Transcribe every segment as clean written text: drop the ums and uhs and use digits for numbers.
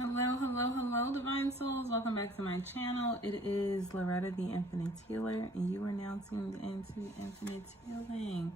Hello, divine souls. Welcome back to my channel. It is Loretta, the Infinite Healer, and you are now tuned into Infinite Healing.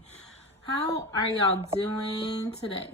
How are y'all doing today?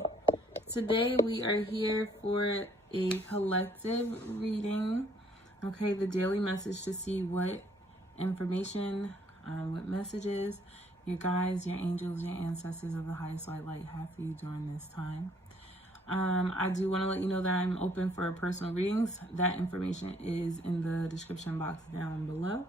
Today we are here for a collective reading. Okay, the daily message to see what information, what messages your guides, your angels, your ancestors of the highest white light have for you during this time. I do want to let you know that I'm open for personal readings. That information is in the description box down below.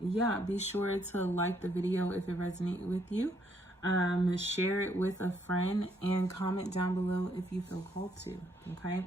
Yeah, be sure to like the video if it resonates with you. Share it with a friend and comment down below if you feel called to. Okay.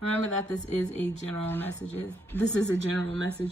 Remember that this is a general message.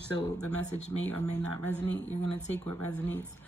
So the message may or may not resonate. You're going to take what resonates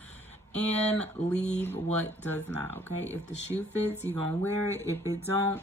and leave what does not. Okay, if the shoe fits, you're gonna wear it. If it don't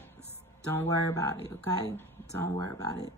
worry about it. Okay, don't worry about it.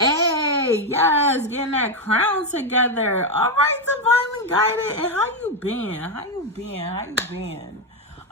Hey, yes, getting that crown together. All right, divinely guided. And how you been?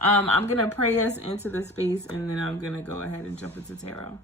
I'm gonna pray us into the space, and then I'm gonna go ahead and jump into tarot.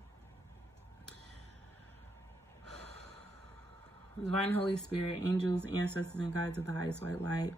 Divine Holy Spirit, angels, ancestors, and guides of the highest white light,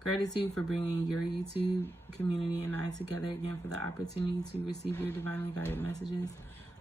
gratitude for bringing your YouTube community and I together again for the opportunity to receive your divinely guided messages.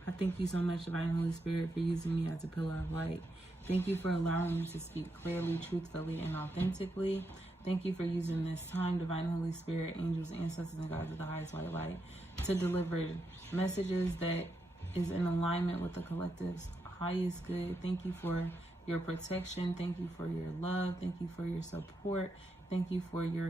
I thank you so much, Divine Holy Spirit, for using me as a pillar of light. Thank you for allowing me to speak clearly, truthfully, and authentically. Thank you for using this time, Divine Holy Spirit, angels, ancestors, and guides of the highest white light, to deliver messages that is in alignment with the collective's highest good. Thank you for your protection. Thank you for your love. Thank you for your support. Thank you for your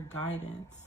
guidance.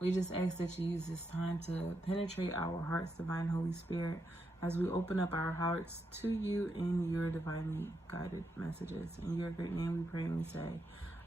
We just ask that you use this time to penetrate our hearts, Divine Holy Spirit, as we open up our hearts to you in your divinely guided messages. In your great name we pray and we say,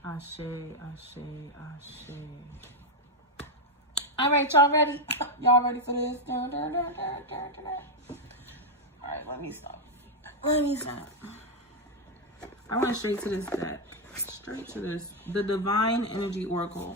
Ashe, Ashe, Ashe. All right, y'all ready? Y'all ready for this? All right, let me stop. I went straight to this deck. The Divine Energy Oracle.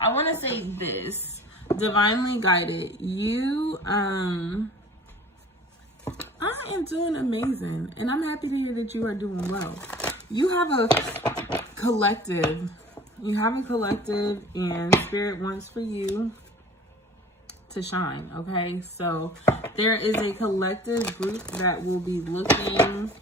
I want to say this. Divinely guided. You, I am doing amazing. And I'm happy to hear that you are doing well. You have a collective. And Spirit wants for you to shine. Okay. So there is a collective group that will be looking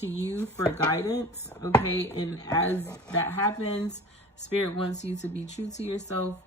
to you for guidance. Okay, and as that happens, Spirit wants you to be true to yourself,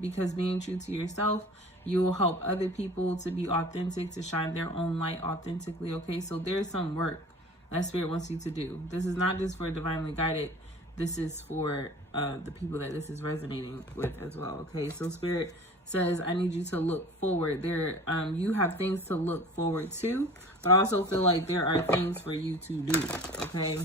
because being true to yourself, you will help other people to be authentic, to shine their own light authentically. Okay, so there's some work that Spirit wants you to do. This is not just for divinely guided, this is for the people that this is resonating with as well. Okay, so Spirit says, I need you to look forward. You have things to look forward to, but I also feel like there are things for you to do. Okay,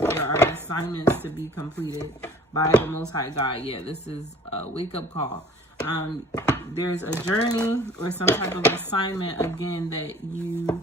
there are assignments to be completed by the Most High God. Yeah, this is a wake-up call. There's a journey or some type of assignment again that you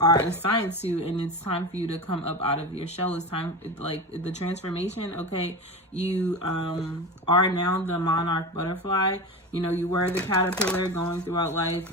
are assigned to, and it's time for you to come up out of your shell. It's time, like the transformation. Okay, you are now the monarch butterfly. You know, you were the caterpillar going throughout life,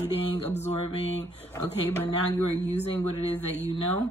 eating, absorbing. Okay, but now you are using what it is that you know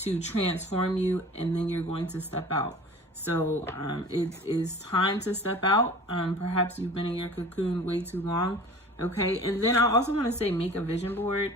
to transform you, and then you're going to step out. So it is time to step out. Perhaps you've been in your cocoon way too long. Okay, and then I also want to say, make a vision board.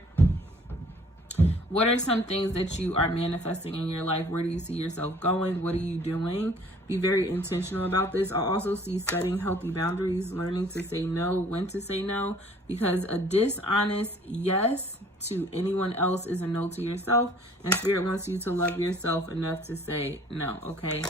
What are some things that you are manifesting in your life? Where do you see yourself going? What are you doing? Be very intentional about this. I also see setting healthy boundaries, learning to say no, when to say no, because a dishonest yes to anyone else is a no to yourself, and Spirit wants you to love yourself enough to say no. Okay,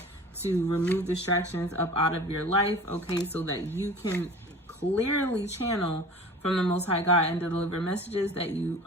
to remove distractions up out of your life. Okay, so that you can clearly channel from the Most High God and deliver messages that you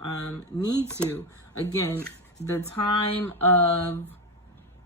need to. Again, the time of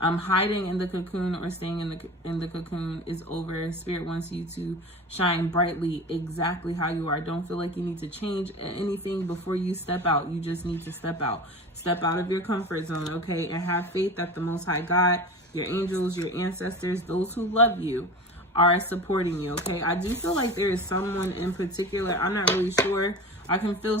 hiding in the cocoon or staying in the cocoon is over. Spirit wants you to shine brightly exactly how you are. Don't feel like you need to change anything before you step out. You just need to step out of your comfort zone. Okay, and have faith that the Most High God, your angels, your ancestors, those who love you, are supporting you, okay? I do feel like there is someone in particular. I'm not really sure. I can feel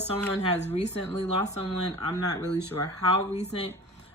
someone has recently lost someone. I'm not really sure how recent.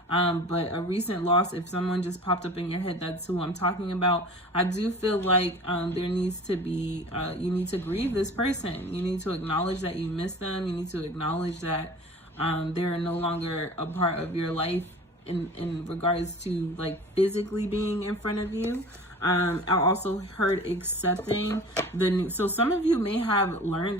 But a recent loss, if someone just popped up in your head, that's who I'm talking about. I do feel like there needs to be, you need to grieve this person. You need to acknowledge that you miss them. You need to acknowledge that they're no longer a part of your life in regards to like physically being in front of you. I also heard accepting the new, so some of you may have learned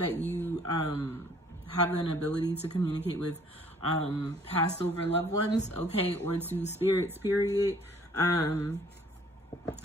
that you have an ability to communicate with passed over loved ones, okay, or to spirits, period. And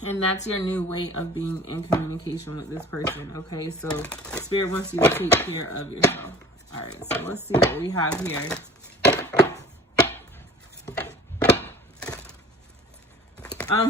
that's your new way of being in communication with this person, okay? So spirit wants you to take care of yourself. All right, so let's see what we have here.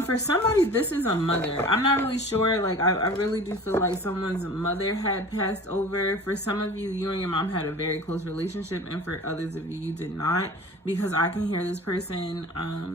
For somebody, this is a mother. I'm not really sure. Like, I really do feel like someone's mother had passed over. For some of you, you and your mom had a very close relationship. And for others of you, you did not. Because I can hear this person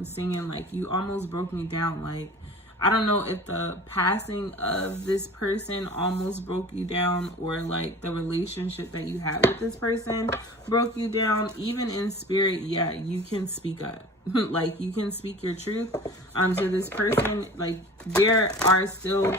singing, like, you almost broke me down. Like, I don't know if the passing of this person almost broke you down, or like the relationship that you had with this person broke you down. Even in spirit, yeah, you can speak up. Like, you can speak your truth to this person. Like, there are still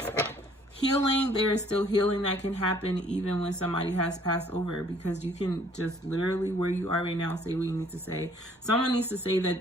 healing. There is still healing that can happen even when somebody has passed over, because you can just literally where you are right now say what you need to say. Someone needs to say that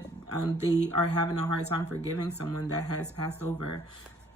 they are having a hard time forgiving someone that has passed over.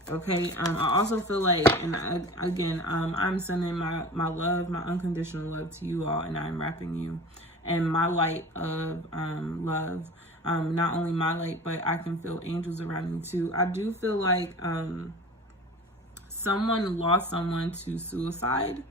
Okay. I also feel like, and again, I'm sending my love, my unconditional love to you all, and I'm wrapping you in my light of love. Not only my light, but I can feel angels around me too. I do feel like someone lost someone to suicide.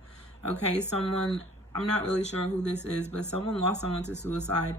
Okay, someone, I'm not really sure who this is, but someone lost someone to suicide.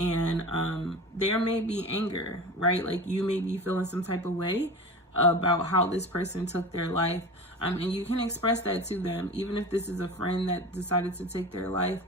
And there may be anger, right? Like, you may be feeling some type of way about how this person took their life. And you can express that to them, even if this is a friend that decided to take their life.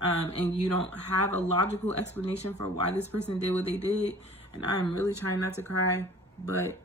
And you don't have a logical explanation for why this person did what they did. And I'm really trying not to cry, but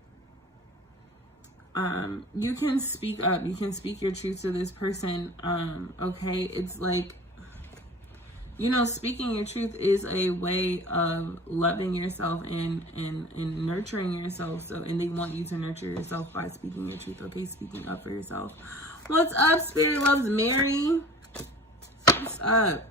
you can speak up. You can speak your truth to this person. Okay, it's like, you know, speaking your truth is a way of loving yourself and nurturing yourself. So, and they want you to nurture yourself by speaking your truth. Okay, speaking up for yourself. What's up, Spirit Loves Mary? What's up?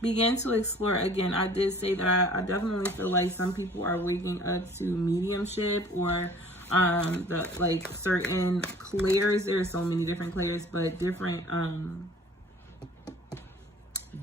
Begin to explore. Again, I did say that I definitely feel like some people are waking up to mediumship, or the like certain clairs. There are so many different clairs, but different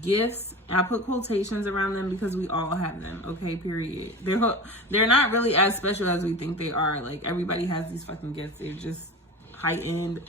gifts. I put quotations around them because we all have them. Okay, period. They're not really as special as we think they are. Like, everybody has these fucking gifts. They're just heightened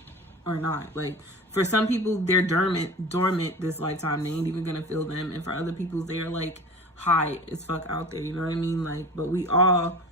or not. Like, for some people, they're dormant this lifetime. They ain't even gonna feel them. And for other people, they're like high as fuck out there. You know what I mean? Like, but we all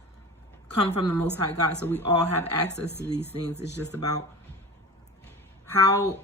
come from the Most High God, so we all have access to these things. It's just about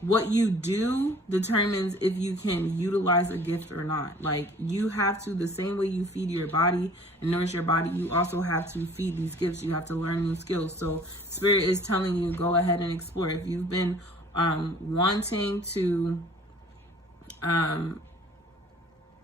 what you do determines if you can utilize a gift or not. Like, you have to, the same way you feed your body and nourish your body, you also have to feed these gifts. You have to learn new skills. So Spirit is telling you, go ahead and explore. If you've been wanting to,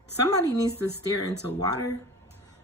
somebody needs to stare into water.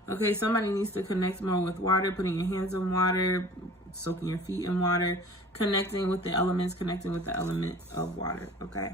Okay, somebody needs to connect more with water, putting your hands in water, soaking your feet in water, connecting with the elements, connecting with the element of water. Okay,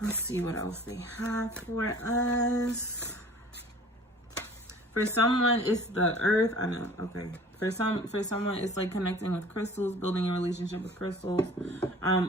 let's see what else they have for us. For someone, it's the earth. I know. Okay. For someone, it's like connecting with crystals, building a relationship with crystals,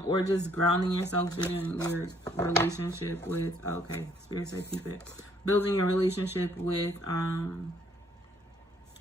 or just grounding yourself in your relationship with. Okay, Spirit said keep it. Building a relationship with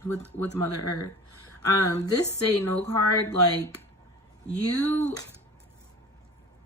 Mother Earth. This say no card, like, the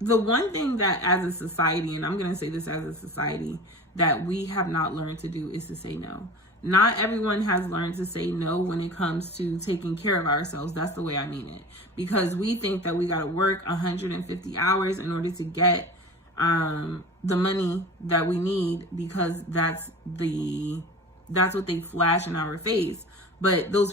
one thing that as a society, and I'm gonna say this as a society, that we have not learned to do is to say no. Not everyone has learned to say no when it comes to taking care of ourselves. That's the way I mean it. Because we think that we got to work 150 hours in order to get the money that we need, because that's what they flash in our face. But those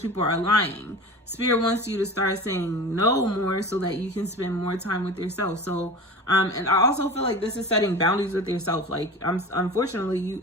people are lying. Spirit wants you to start saying no more so that you can spend more time with yourself. So, and I also feel like this is setting boundaries with yourself. Like, not unfortunately,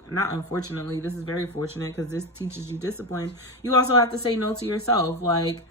this is very fortunate because this teaches you discipline. You also have to say no to yourself. Like,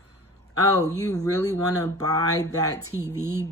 oh, you really want to buy that TV,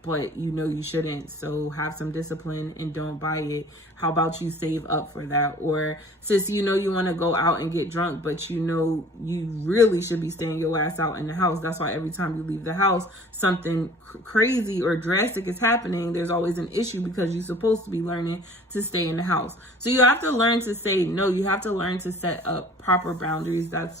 but you know you shouldn't, so have some discipline and don't buy it. How about you save up for that? Or sis, you know you want to go out and get drunk, but you know you really should be staying your ass out in the house. That's why every time you leave the house, something crazy or drastic is happening. There's always an issue because you're supposed to be learning to stay in the house. So you have to learn to say no. You have to learn to set up proper boundaries. That's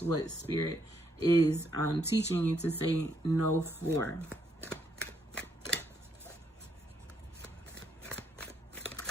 what Spirit is teaching you to say no for.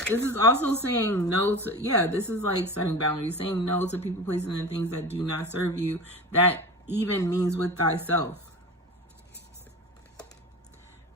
This is also saying no to, this is like setting boundaries, saying no to people, places, and things that do not serve you. That even means with thyself.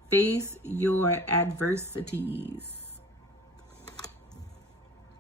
Face your adversities.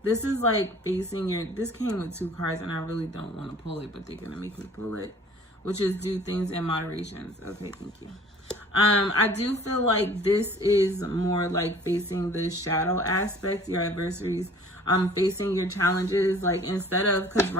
This is like facing your, this came with 2 cards and I really don't want to pull it, but they're going to make me pull it, which is do things in moderation. Okay, thank you. I do feel like this is more like facing the shadow aspect, your adversaries, facing your challenges, like instead of, because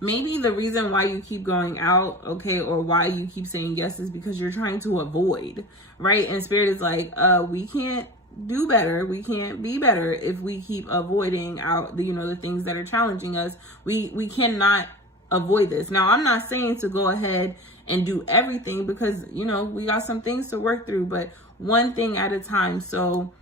maybe the reason why you keep going out, okay, or why you keep saying yes is because you're trying to avoid, right? And Spirit is like, we can't do better, we can't be better if we keep avoiding out the things that are challenging us. We cannot avoid this. Now, I'm not saying to go ahead and do everything because, we got some things to work through, but one thing at a time. So,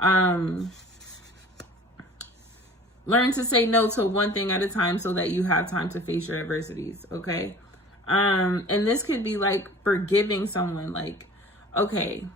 learn to say no to one thing at a time so that you have time to face your adversities. Okay. And this could be like forgiving someone, like, okay,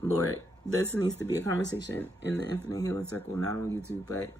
Lord, this needs to be a conversation in the Infinite Healing Circle, not on YouTube, but,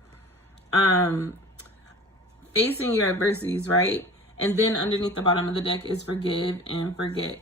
facing your adversities, right? And then underneath the bottom of the deck is forgive and forget.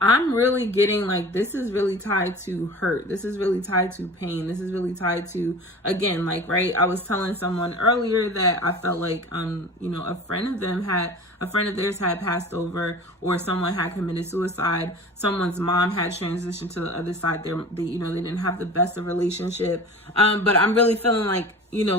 I'm really getting like, this is really tied to hurt. This is really tied to pain. This is really tied to, again, like, right, I was telling someone earlier that I felt like, a friend of theirs had passed over, or someone had committed suicide. Someone's mom had transitioned to the other side. They didn't have the best of relationship. But I'm really feeling like,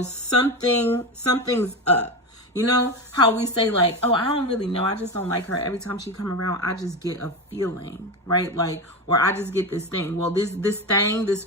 something's up. You know how we say like, oh, I don't really know, I just don't like her. Every time she come around, I just get a feeling, right? Like, or I just get this thing. Well, this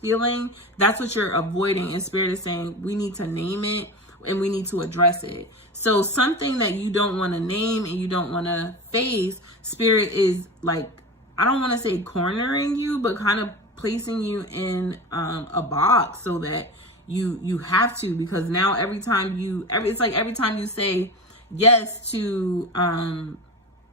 feeling, that's what you're avoiding. And Spirit is saying we need to name it and we need to address it. So something that you don't want to name and you don't want to face, Spirit is like, I don't want to say cornering you, but kind of placing you in a box so that you have to, because now every time you say yes to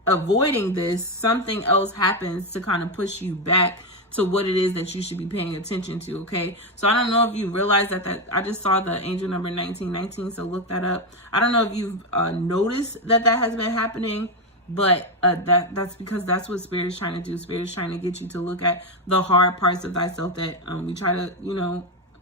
avoiding this, something else happens to kind of push you back to what it is that you should be paying attention to. Okay, so I don't know if you realize that I just saw the angel number 1919, so look that up. I don't know if you've noticed that has been happening, but that's because that's what Spirit is trying to do. Spirit is trying to get you to look at the hard parts of thyself that we try to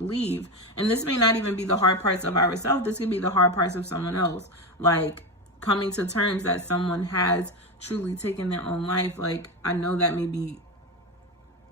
leave. And this may not even be the hard parts of ourselves. This could be the hard parts of someone else, like coming to terms that someone has truly taken their own life. Like, I know that may be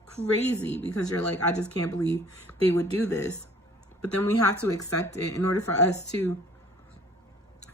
crazy because you're like, I just can't believe they would do this, but then we have to accept it in order for us to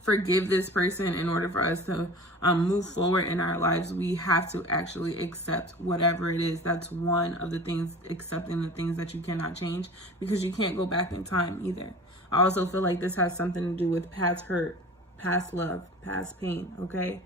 forgive this person. In order for us to move forward in our lives, we have to actually accept whatever it is. That's one of the things, accepting the things that you cannot change, because you can't go back in time either. I also feel like this has something to do with past hurt, past love, past pain. Okay,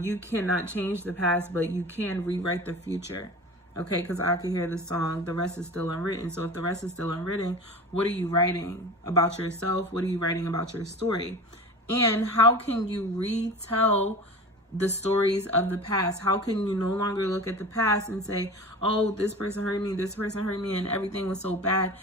you cannot change the past, but you can rewrite the future. Okay, because I can hear the song, the rest is still unwritten. So if the rest is still unwritten, what are you writing about yourself? What are you writing about your story? And how can you retell the stories of the past? How can you no longer look at the past and say, oh, this person hurt me, and everything was so bad?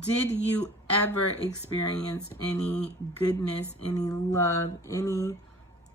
Did you ever experience any goodness, any love,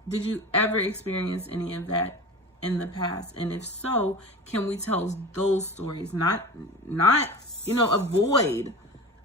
did you ever experience any of that in the past? And if so, can we tell those stories? Not avoid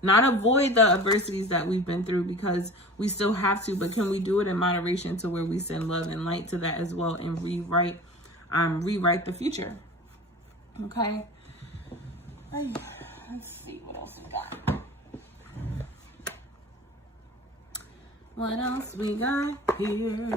Not avoid the adversities that we've been through, because we still have to, but can we do it in moderation to where we send love and light to that as well and rewrite the future. Okay. Let's see what else we got. What else we got here?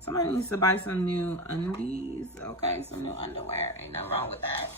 Somebody needs to buy some new undies. Okay, some new underwear. Ain't nothing wrong with that.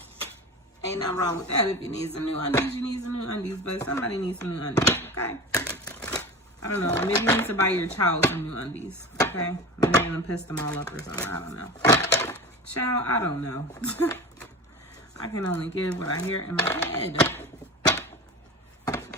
Ain't nothing wrong with that. If you need some new undies, you need some new undies. But somebody needs some new undies, okay? I don't know. Maybe you need to buy your child some new undies, okay? Maybe you piss them all up or something. I don't know. Child, I don't know. I can only give what I hear in my head.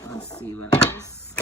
Let's see what else.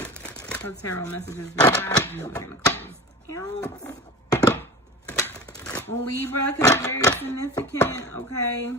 What tarot messages we have. And we're going to close accounts. Libra can be very significant, okay?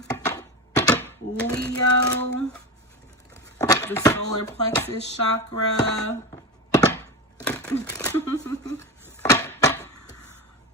Leo, the solar plexus chakra.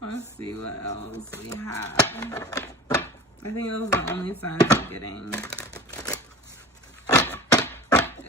Let's see what else we have. I think those are the only signs I'm getting.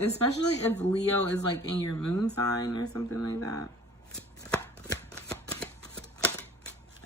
Especially if Leo is like in your moon sign or something like that.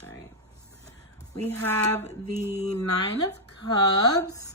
All right. We have the 9 of Cups.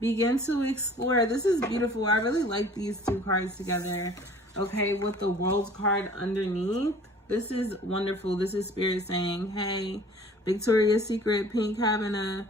Begin to explore. This is beautiful. I really like these two cards together. Okay, with the World card underneath. This is wonderful. This is Spirit saying, hey, Victoria's Secret, pink having a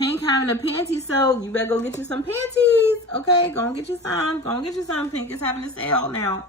panty sale. You better go get you some panties. Okay, go and get you some. Go and get you some. Pink is having a sale now.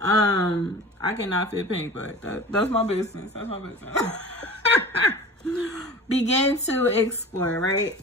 I cannot fit pink, but that's my business. That's my business. Begin to explore, right?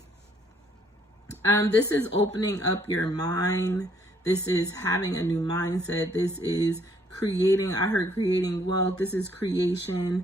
This is opening up your mind. This is having a new mindset. This is creating, I heard creating wealth. This is creation.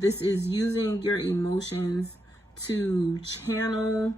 This is using your emotions to channel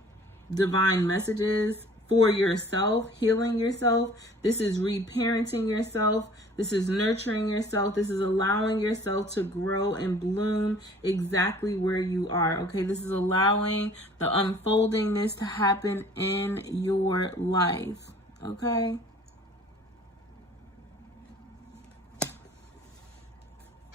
divine messages for yourself, healing yourself. This is reparenting yourself. This is nurturing yourself. This is allowing yourself to grow and bloom exactly where you are. Okay, this is allowing the unfoldingness to happen in your life. Okay.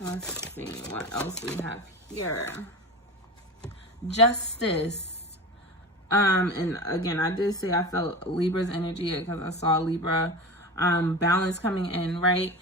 Let's see what else we have here. Justice. And again, I did say I felt Libra's energy because I saw Libra balance coming in, right?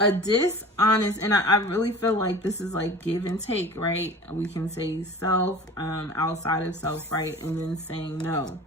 A dishonest, and I really feel like this is like give and take, right? We can say self, outside of self, right? And then saying no.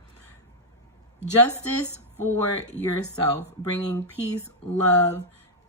Justice for yourself, bringing peace, love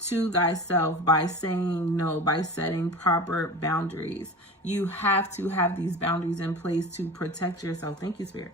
to thyself by saying no, by setting proper boundaries. You have to have these boundaries in place to protect yourself. Thank you, Spirit.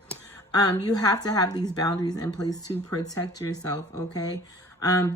You have to have these boundaries in place to protect yourself, okay?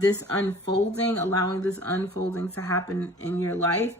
This unfolding, allowing this unfolding to happen in your life,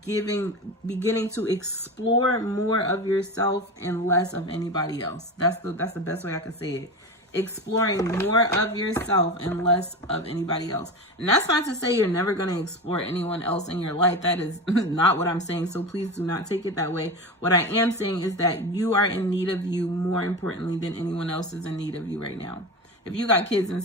beginning to explore more of yourself and less of anybody else. That's the best way I can say it. Exploring more of yourself and less of anybody else. And that's not to say you're never going to explore anyone else in your life. That is not what I'm saying. So please do not take it that way. What I am saying is that you are in need of you more importantly than anyone else is in need of you right now. If you got kids and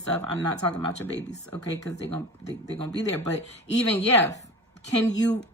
stuff, I'm not talking about your babies, okay? Because they're gonna be there. But even, yeah,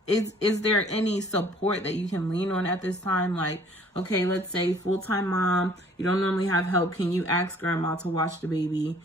is there any support that you can lean on at this time? Like, okay, let's say full-time mom, you don't normally have help. Can you ask grandma to watch the baby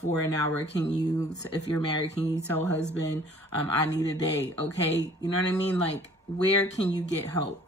for an hour? Can you, if you're married, can you tell husband, I need a day? Okay, you know what I mean? Like, where can you get help?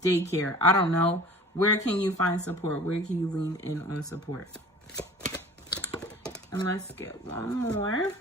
Daycare, I don't know. Where can you find support? Where can you lean in on support? And let's get one more,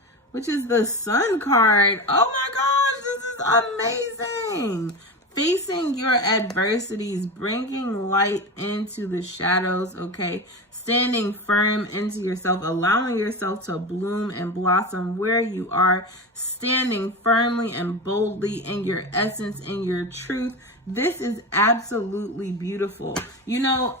which is the Sun card. Oh my gosh, this is amazing. Facing your adversities, bringing light into the shadows, okay? Standing firm into yourself, allowing yourself to bloom and blossom where you are, standing firmly and boldly in your essence, in your truth. This is absolutely beautiful. You know,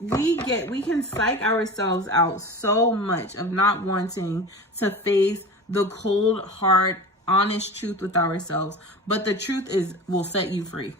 we can psych ourselves out so much of not wanting to face the cold, hard, honest truth with ourselves, but the truth will set you free.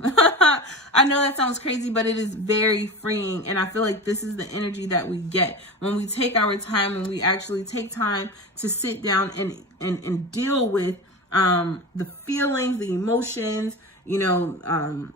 I know that sounds crazy, but it is very freeing. And I feel like this is the energy that we get when we take our time, when we actually take time to sit down and deal with the feelings, the emotions, you know,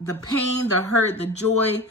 the pain, the hurt, the joy,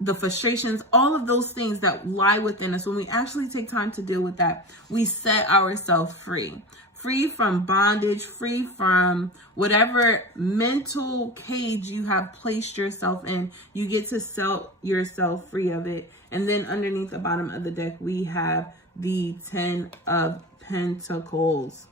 the frustrations, all of those things that lie within us. When we actually take time to deal with that, we set ourselves free. Free from bondage, free from whatever mental cage you have placed yourself in. You get to set yourself free of it. And then underneath the bottom of the deck, we have the 10 of Pentacles.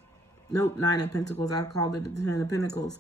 Nope, 9 of Pentacles. I called it the 10 of Pentacles.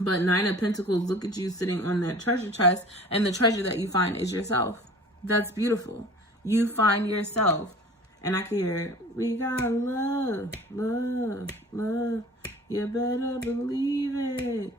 But 9 of Pentacles, look at you sitting on that treasure chest. And the treasure that you find is yourself. That's beautiful. You find yourself. And I can hear, we got love, love, love. You better believe it.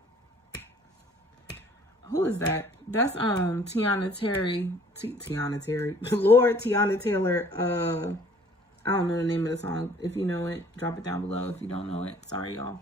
Who is that? That's Tiana Terry. Tiana Terry. Lord Tiana Taylor. I don't know the name of the song. If you know it, drop it down below. If you don't know it, sorry y'all.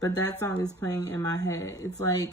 But that song is playing in my head. It's like,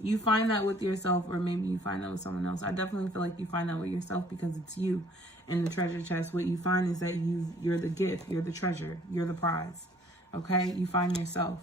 you find that with yourself, or maybe you find that with someone else. I definitely feel like you find that with yourself because it's you in the treasure chest. What you find is that you're the gift, you're the treasure, you're the prize. Okay? You find yourself.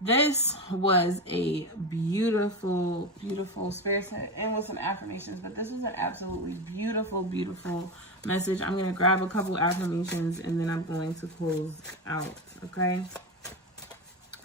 This was a beautiful, beautiful spirit set and with some affirmations, but this was an absolutely beautiful, beautiful message. I'm going to grab a couple affirmations and then I'm going to close out. Okay?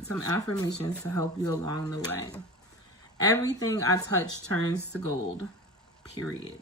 Some affirmations to help you along the way. Everything I touch turns to gold. Period.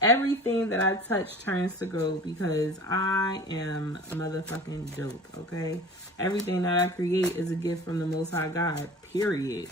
Everything that I touch turns to gold because I am motherfucking dope, okay? Everything that I create is a gift from the Most High God. Period.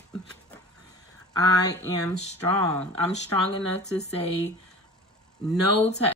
I am strong. I'm strong enough to say no to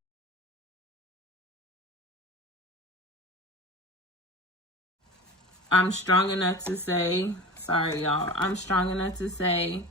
I'm strong enough to say, sorry y'all, I'm strong enough to say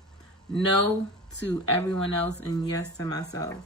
no to everyone else and yes to myself.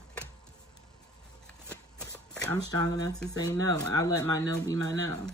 I'm strong enough to say no. I let my no be my no.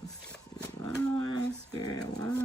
Let's see. One more, spirit. One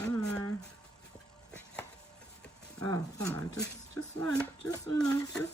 more. Oh, come on. Just one. Just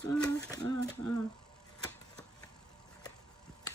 one.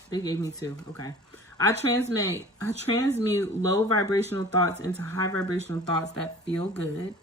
They gave me 2. Okay. I transmute low vibrational thoughts into high vibrational thoughts that feel good.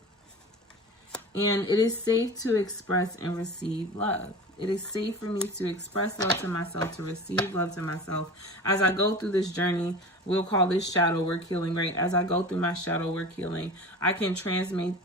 And it is safe to express and receive love. It is safe for me to express love to myself, to receive love to myself. As I go through this journey, we'll call this shadow work healing, right? As I go through my shadow work healing, I can transmute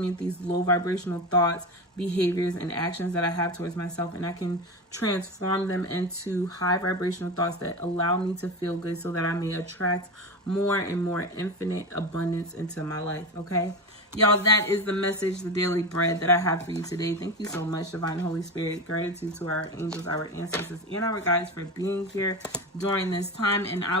these low vibrational thoughts, behaviors, and actions that I have towards myself, and I can transform them into high vibrational thoughts that allow me to feel good so that I may attract more and more infinite abundance into my life, okay? Y'all, that is the message, the daily bread that I have for you today. Thank you so much, Divine Holy Spirit. Gratitude to our angels, our ancestors, and our guides for being here during this time. And I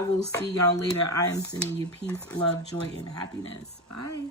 will see y'all later. I am sending you peace, love, joy, and happiness. Bye.